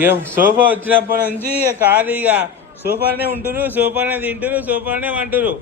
ఇక సోఫా వచ్చినప్పటి నుంచి ఇక ఖాళీగా సోఫానే ఉంటురు, సోఫానే తింటురు, సోఫానే వంటురు.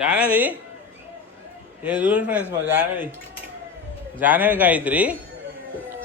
జానవి ఇక చూడండి ఫ్రెండ్స్, మా జానవి గాయత్రి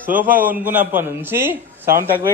సోఫా కొనుక్కున్నప్పటి నుంచి సౌండ్ తక్కువ.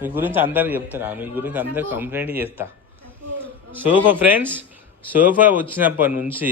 మీ గురించి అందరికి చెప్తున్నా, మీ గురించి అందరికి కంప్లైంట్ చేస్తా. సోఫా ఫ్రెండ్స్, సోఫా వచ్చినప్పటి నుంచి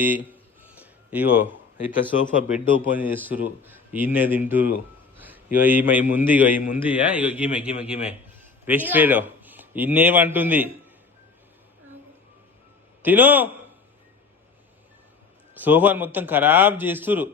ఇగో ఇట్లా సోఫా బెడ్ ఓపెన్ చేస్తురు, ఈయనే తింటురు. ఇగో ఈమె ఈ ముందు ఇగో గీమె వేస్ట్ ఫేలో ఇన్నేమంటుంది, తిను. సోఫాని మొత్తం ఖరాబ్ చేస్తురు.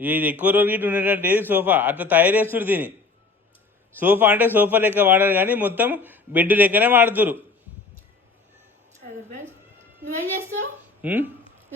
ఇది ఎక్కువ రోజు ఉండేటట్టు సోఫా అట్లా తయారు చేస్తురు దీన్ని. సోఫా అంటే సోఫా లెక్క వాడారు కానీ మొత్తం బెడ్ లెక్కనే వాడుతురు.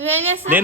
నేను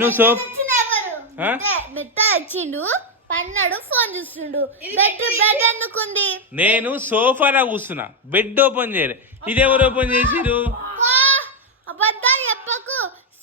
నేను సోఫాలో కూర్చున్నా, బెడ్ ఓపెన్ చేయలే. ఇదెవరు ఓపెన్ చేసిరు?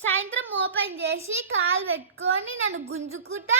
సాయంత్రం ఓపెన్ చేసి కాలు పెట్టుకొని నన్ను గుంజుకుంటా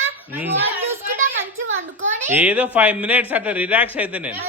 చూసుకుంటా మంచి వండుకొని ఏదో 5 minutes అట్లా రిలాక్స్ అయితే నేను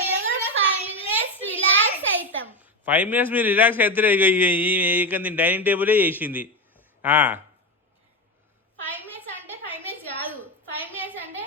5 minutes మీరు రిలాక్స్ అయితే ఇక డైనింగ్ టేబులే చేసింది. 5 minutes అంటే 5 minutes కాదు, 5 minutes అంటే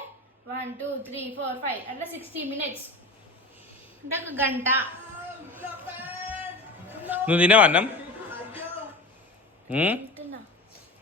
1 2 3 4 5 అట్లా 60 minutes అంటే ఒక గంట. నువ్వు తినవా అన్నం?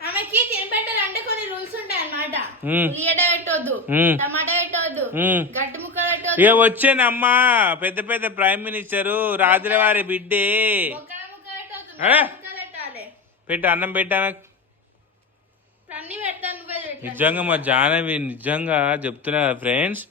ఆమెకి తినబెట్టాలంటే కొన్ని రూల్స్ ఉంటాయి అన్నమాట. ఉల్లిగడ్డ పెట్టొద్దు, టమాటా పెట్టొద్దు, గట్టి ముక్కలు పెట్టొద్దు. ఇక వచ్చానమ్మా పెద్ద పెద్ద ప్రైమ్ మినిస్టర్ రాజుల వారి బిడ్డే. పెట్టు అన్నం పెట్టా. నిజంగా మా జానవి నిజంగా చెప్తున్నా ఫ్రెండ్స్,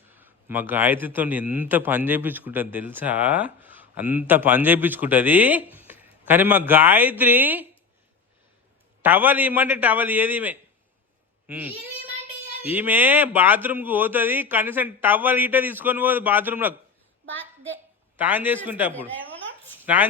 మా గాయత్రితో ఎంత పని చేయించుకుంటుంది తెలుసా, అంత పని చేయించుకుంటుంది. కానీ మా గాయత్రి టవల్ ఇమ్మంటే టవల్ ఏది ఈమె బాత్రూమ్కి పోతుంది, కనీసం టవల్ ఇట తీసుకొని పోదు బాత్రూంలో. స్నానం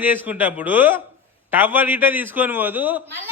చేసుకుంటప్పుడు టవల్ ఇట తీసుకొని పోదు.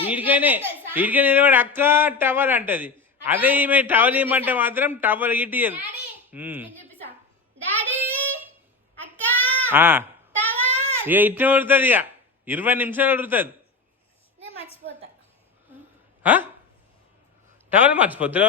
వీడికైనా నిలబడి అక్క టవల్ అంటది. అదే ఈమె టవల్ ఇమ్మంటే మాత్రం టవల్ ఇట్టియదు. ఇక ఇట్లా ఉడుతుంది, ఇక 20 నిమిషాలు ఉడుతుంది. టవల్ మర్చిపోద్దు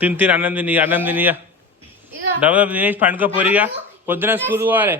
తిని అన్నం తిని డబ్బు తినేసి పండుగ పొరిగా పొద్దున స్కూల్ పోవాలి.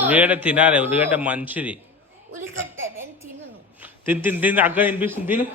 ఉల్లిగడ్డ తినాలి, ఉల్లిగడ్డ మంచిది. తిని అక్క తినిపిస్తుంది, తిను.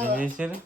ఏం చేశారు?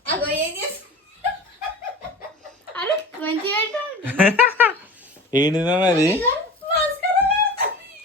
ఏంటిదా అది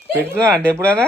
పెట్టుకున్నా అంటే ఎప్పుడైనా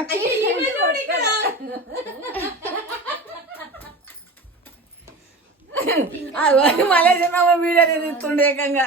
వీడియో తీస్తుండే ఏకంగా.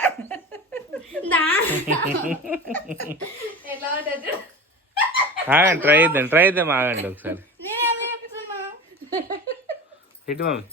ట్రై చేద్దాం ఆగండి ఒకసారి. ఎటు మమ్మీ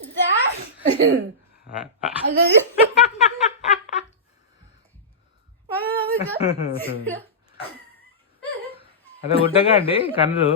అదే ఉట్టగా అండి కన్నులు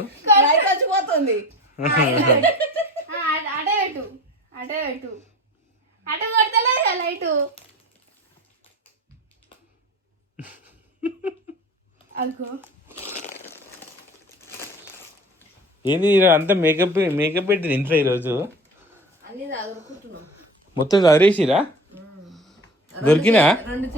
వచ్చిపోతుంది. ఏంది అంతా మేకప్ పెట్టింది ఇంట్లో ఈరోజు మొత్తం చదివేసిరా? దొరికినా?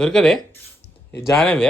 దొరకదే జానవి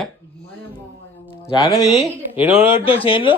ఎడవడో చైన్లు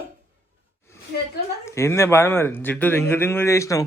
ఏందే బాగా మరి జుట్టు రింగులు చేసినావు.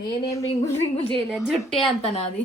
నేనేం రింగులు చేయలేదు, జుట్టే అంత నాది.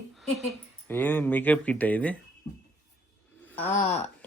ఏది మేకప్ కిట్ ఇది?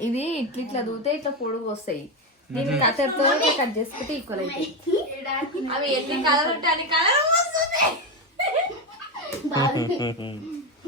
ఇది ఇట్లా దూతే ఇట్లా పొడుగు వస్తాయి. దీన్ని కత్తెరతో కట్ చేసుకుంటే ఈక్వల్ అయితే అవి ఎన్ని కలర్ ఉంటే అన్ని కలర్ వస్తుంది.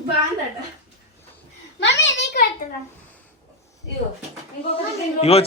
బాగుందట మమ్మీ నీకు పెట్టరా ఇగో ఇంకొకటి ఇగో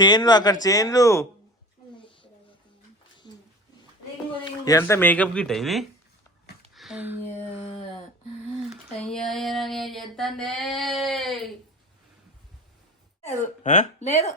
చైన్లు అక్కడ చైన్లు. ఇదంతా మేకప్ కిట్ ఇది. అయ్యో నేను చేస్తానే లేదు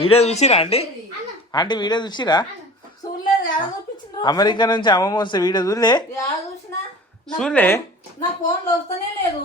వీడియో చూసిరా అండి? అంటే వీడియో చూసిరా? చూడలేదు. ఎలా చూపించిండ్రు? అమెరికా నుంచి అమ్మమ్మ వస్తే వీడియో చూడలే? ఎలా చూసినా చూడలే? నా ఫోన్ లో వస్తూనే లేదు.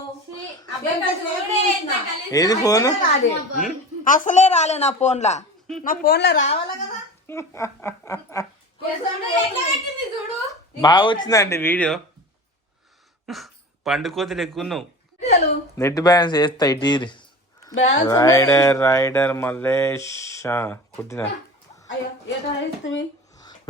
ఏది ఫోను? అసలే రాలే నా ఫోన్ లా రావాలా కదా. చూడు బాగా వచ్చిందండి వీడియో. పండుకోతలు ఎక్కువ నువ్వు. నెట్ బ్యాలెన్స్ వేస్తా ఇటీరి. రైడర్ మల్లేష్ పుట్టిన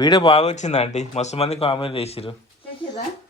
వీడియో బాగా వచ్చింది ఆంటీ. మస్తు మంది కామెంట్ చేసిరు.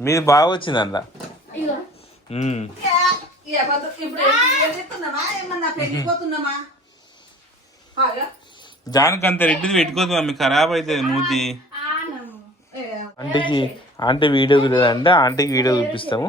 మీది బాగా వచ్చింది అందులో. జానకి అంత రెడ్డిది పెట్టుకోదు మమ్మీ, ఖరాబ్ అవుతుంది మూతి. ఆంటీ వీడియో కుదరదంటే ఆంటీకి వీడియో చూపిస్తాము.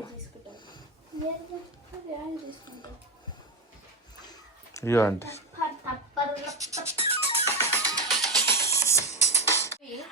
ఇయ్యో ఆంటీ.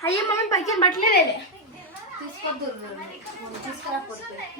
అయ్యో మమ్మీ పైకి బట్టలేదే తీసుకోద్దు తీసుకురా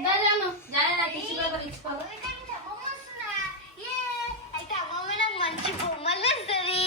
దాదాను అయితే అమ్మమ్మ నాకు మంచి బొమ్మలు ఇస్తుంది.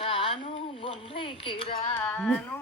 రాను బొమ్మకి రాను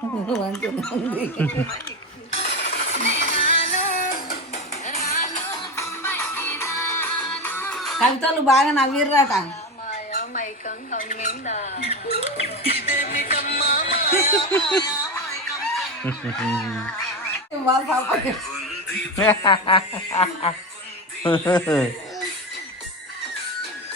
కవితలు బాగా నవ్విర్రాట. మాయా మైకం కమ్మిందా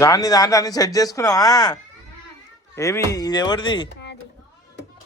దాన్ని దాంట్లో అన్ని సెట్ చేసుకున్నావా? ఏమి ఇది ఎవరిది?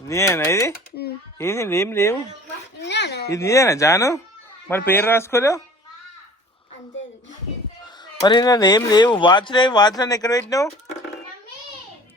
నీదేనా ఇది? ఏది ఏం లేవు. ఇది నీదేనా జాను? మరి పేరు రాసుకోలేవు. మరి నన్ను ఏం లేవు. వాచ్లని ఎక్కడ పెట్టినావు?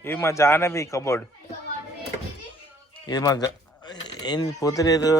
ఇవి మా జానవి కబోర్డ్. ఇది మా ఏం పోతలేదు.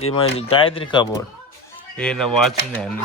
ఇది మా గాయత్రి కబోర్డ్. ఏ నా వాచ్ ఉన్నాయి అన్ని.